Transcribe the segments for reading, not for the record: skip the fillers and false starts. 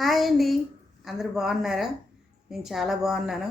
Hi అండి, అందరూ బాగున్నారా? నేను చాలా బాగున్నాను.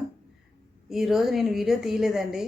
ఈరోజు నేను వీడియో తీయలేదండి,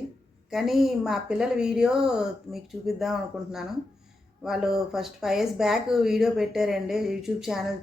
కానీ మా పిల్లల వీడియో మీకు చూపిద్దాం అనుకుంటున్నాను. వాళ్ళు ఫస్ట్ 5 years బ్యాక్ వీడియో పెట్టారండి, యూట్యూబ్ ఛానల్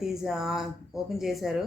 ఓపెన్ చేశారు.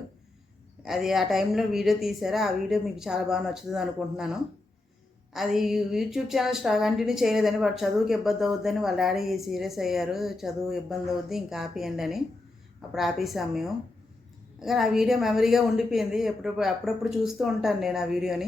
అది ఆ టైంలో వీడియో తీశారు. ఆ వీడియో మీకు చాలా బాగా నచ్చుతుంది అనుకుంటున్నాను. అది యూట్యూబ్ ఛానల్ కంటిన్యూ చేయలేదని, వాడు చదువుకి ఇబ్బంది అవుద్దని వాళ్ళ డాడీ సీరియస్ అయ్యారు. చదువు ఇబ్బంది అవుద్ది, ఇంకా ఆపేయండి అని. అప్పుడు ఆపేసాం మేము. కానీ ఆ వీడియో మెమరీగా ఉండిపోయింది. అప్పుడప్పుడు చూస్తూ ఉంటాను నేను ఆ వీడియోని.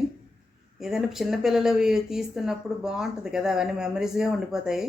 ఏదైనా చిన్నపిల్లలు తీస్తున్నప్పుడు బాగుంటుంది కదా, అవన్నీ మెమరీస్గా ఉండిపోతాయి.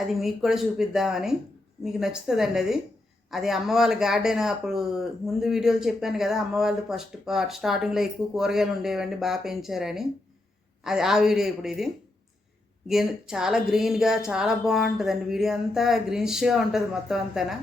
అది మీకు కూడా చూపిద్దామని. మీకు నచ్చుతుందండి అది. అది అమ్మ వాళ్ళ గార్డెన్. అప్పుడు ముందు వీడియోలు చెప్పాను కదా, అమ్మ వాళ్ళది ఫస్ట్ పార్ట్ స్టార్టింగ్లో ఎక్కువ కూరగాయలు ఉండేవండి, బాగా పెంచారని. అది ఆ వీడియో. ఇప్పుడు ఇది చాలా గ్రీన్గా చాలా బాగుంటుందండి. వీడియో అంతా గ్రీనిష్గా ఉంటుంది మొత్తం అంతా.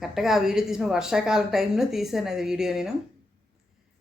కరెక్ట్గా ఆ వీడియో తీసిన వర్షాకాలం టైంలో తీసాను అది వీడియో నేను.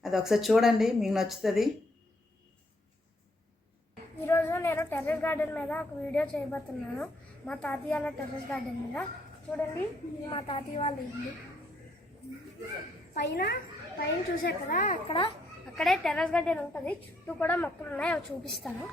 అది ఒకసారి చూడండి, మీకు నచ్చుతుంది. ఈరోజు నేను టెర్రస్ గార్డెన్ మీద ఒక వీడియో చేయబోతున్నాను. మా తాతయ్య వాళ్ళ టెర్రస్ గార్డెన్ మీద. చూడండి, మా తాతయ్య వాళ్ళు ఇల్లు పైన చూసారు కదా, అక్కడే టెర్రస్ గార్డెన్ ఉంటుంది. చుట్టూ కూడా మొక్కలు ఉన్నాయి, అవి చూపిస్తాను.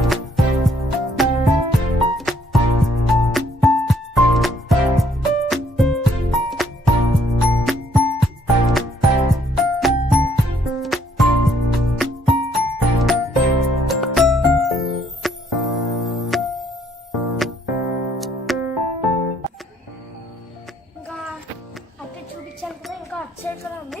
చూపించాను కదా, ఇంకా అటు సైడ్ కూడా ఉంది.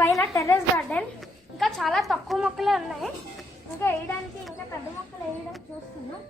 పైన టెర్రస్ గార్డెన్. ఇంకా చాలా తక్కువ మొక్కలే ఉన్నాయి, ఇంకా వేయడానికి, ఇంకా పెద్ద మొక్కలు వేయడానికి చూస్తున్నాం.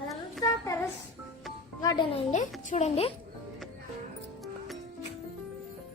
అదంతా టెర్రస్ గార్డెన్ అండి. చూడండి,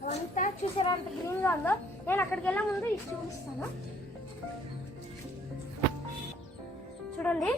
అదంతా చూసారా అంత గ్రీన్గా ఉందో. నేను అక్కడికి వెళ్ళే ముందు ఇది చూపిస్తాను. చూడండి,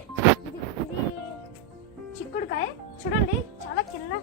ఇది చిక్కుడుకాయ. చూడండి, చాలా కింద,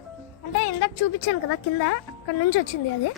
అంటే ఇందాక చూపించాను కదా కింద, అక్కడ నుంచి వచ్చింది అది.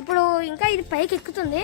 ఇప్పుడు ఇంకా ఇది పైకి ఎక్కుతుంది.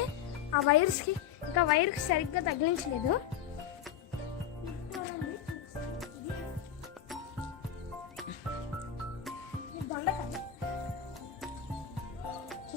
ఆ వైర్స్కి ఇంకా వైర్కి సరిగ్గా తగిలించలేదు.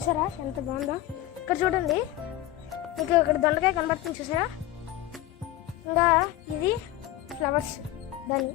చూసారా ఎంత బాగుందో. ఇక్కడ చూడండి, మీకు ఇక్కడ దొండకాయ కనబడుతుంది చూసారా. ఇంకా ఇది ఫ్లవర్స్, దాన్ని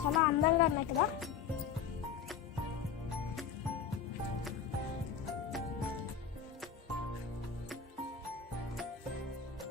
చాలా అందంగా ఉన్నాయి కదా.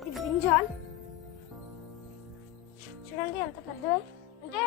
ఇది బ్రింజాల్ చూడండి ఎంత పెద్దవి. అంటే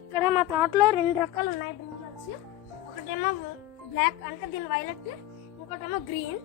ఇక్కడ మా తోటలో 2 రకాలు ఉన్నాయి బ్రింజాల్స్. ఒకటేమో బ్లాక్ అంటే దీని వైలెట్, ఇంకోటేమో గ్రీన్.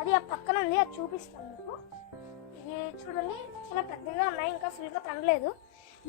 అది ఆ పక్కన ఉంది, అది చూపిస్తాను మీకు. ఇది చూడండి చాలా పెద్దగా ఉన్నాయి, ఇంకా ఫుల్గా పండలేదు.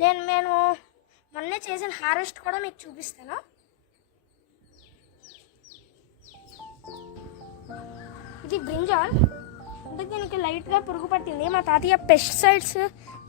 నేను మొన్నే చేసిన హార్వెస్ట్ కూడా మీకు చూపిస్తాను. ఇది బ్రింజాల్. అంటే దీనికి లైట్గా పురుగు పట్టింది. మా తాతయ్య పెస్టిసైడ్స్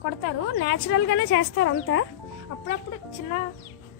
కొడతారు, న్యాచురల్గానే చేస్తారు అంతా. అప్పుడప్పుడు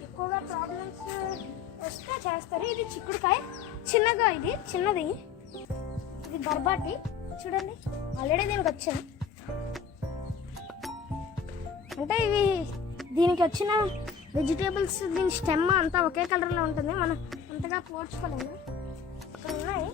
ఎక్కువగా ప్రాబ్లమ్స్ వస్తే చేస్తారు. ఇది చిక్కుడుకాయ చిన్నగా, ఇది చిన్నది. ఇది బర్బాటి చూడండి, ఆల్రెడీ దీనికి వచ్చాను. అంటే ఇవి దీనికి వచ్చిన వెజిటేబుల్స్, దీని స్టెమ్ అంతా ఒకే కలర్లో ఉంటుంది, మనం అంతగా పోల్చుకోలేము. ఇక్కడ ఉన్నాయి,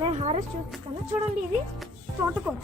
నేను హారెస్ట్ చూపిస్తాను. చూడండి ఇది తోటకూర,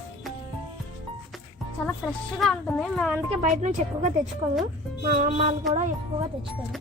చాలా ఫ్రెష్గా ఉంటుంది. మేము అందుకే బయట నుంచి ఎక్కువగా తెచ్చుకోము, మా అమ్మ వాళ్ళు కూడా ఎక్కువగా తెచ్చుకోము.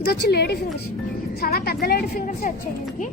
ఇది వచ్చి లేడీ ఫింగర్స్, చాలా పెద్ద లేడీ ఫింగర్స్ వచ్చాయి. దీనికి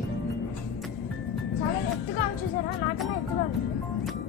చాలా ఎత్తుగా ఉంది చూసారా, నాకన్నా ఎత్తుగా ఉంటుంది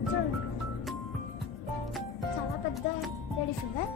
చూడండి, చాలా పెద్ద లేడీ ఫింగర్.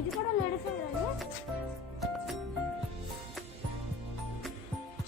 ఇది కూడా లేడీ ఫింగర్ అండి.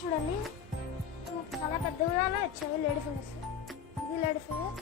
చూడండి చాలా పెద్దగానే వచ్చాయి లేడీ ఫింగర్స్. ఇది లేడీ ఫింగర్.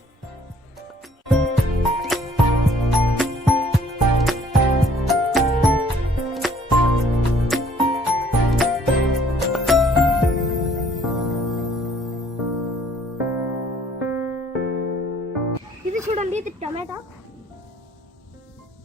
ఇది చూడండి, ఇది టమాటా.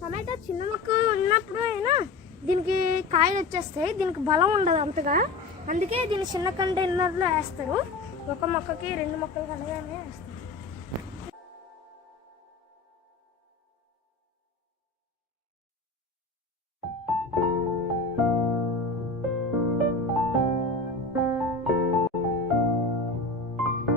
టమాటా చిన్న మొక్క ఉన్నప్పుడు అయినా దీనికి కాయలు వచ్చేస్తాయి, దీనికి బలం ఉండదు అంతగా, అందుకే దీన్ని చిన్న కంటైనర్లో వేస్తారు. ఒక మొక్కకి 2 మొక్కలు అలాగే వేస్తారు.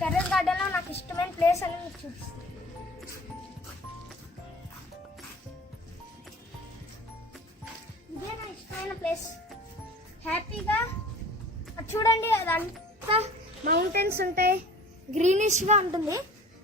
టెర్రస్ గార్డెన్లో నాకు ఇష్టమైన ప్లేస్ అని మీకు చూపిస్తాను. ఇష్టమైన ప్లేస్. హ్యాపీగా అది చూడండి, అదంతా మౌంటైన్స్ ఉంటాయి, గ్రీనిష్గా ఉంటుంది.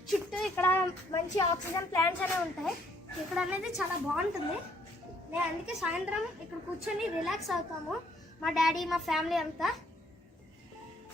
చుట్టూ ఇక్కడ మంచి ఆక్సిజన్ ప్లాంట్స్ అనేవి ఉంటాయి. ఇక్కడ అనేది చాలా బాగుంటుంది. నేను అందుకే సాయంత్రం ఇక్కడ కూర్చొని రిలాక్స్ అవుతాము. మా డాడీ, మా ఫ్యామిలీ అంతా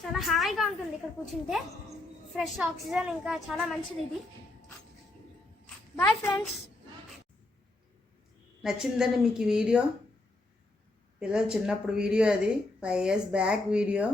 చాలా హాయిగా ఉంటుంది ఇక్కడ కూర్చుంటే. ఫ్రెష్ ఆక్సిజన్, ఇంకా చాలా మంచిది ఇది. Bye friends. నచ్చిందండి మీకు ఈ వీడియో? పిల్లలు చిన్నప్పుడు వీడియో, అది 5 years బ్యాక్ వీడియో.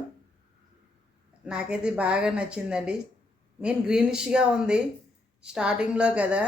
నాకైతే బాగా నచ్చిందండి. మెయిన్ గ్రీనిష్గా ఉంది స్టార్టింగ్లో కదా.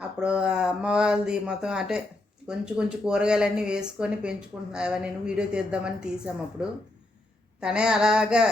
అప్పుడు అమ్మ వాళ్ళది మొత్తం అంటే కొంచెం కొంచెం కూరగాయలన్నీ వేసుకొని పెంచుకుంటున్నా. నేను వీడియో తీద్దామని తీసాము. అప్పుడు తనే అలాగా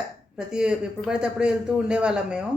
ఎప్పుడు పడితే అప్పుడు వెళ్తూ ఉండేవాళ్ళం మేము.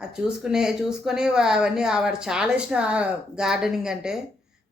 అది చూసుకొని అవన్నీ వాడు చాలా ఇష్టం గార్డెనింగ్ అంటే.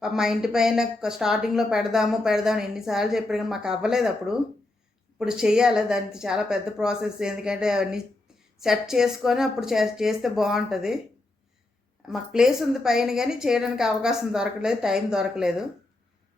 మా ఇంటి పైన స్టార్టింగ్లో పెడదాము ఎన్నిసార్లు చెప్పాడు కానీ మాకు అవ్వలేదు అప్పుడు. ఇప్పుడు చెయ్యాలి, దానికి చాలా పెద్ద ప్రాసెస్. ఎందుకంటే అవన్నీ సెట్ చేసుకొని అప్పుడు చేస్తే బాగుంటుంది. మాకు ప్లేస్ ఉంది పైన, కానీ చేయడానికి అవకాశం దొరకలేదు, టైం దొరకలేదు.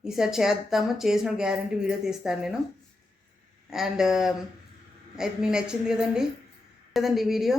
ఈసారి చేద్దాము, చేసిన గ్యారంటీ వీడియో తీస్తాను నేను. అండ్ అయితే మీకు నచ్చింది కదండి ఈ వీడియో.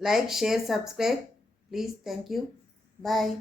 Like, share, subscribe please. Thank you. Bye.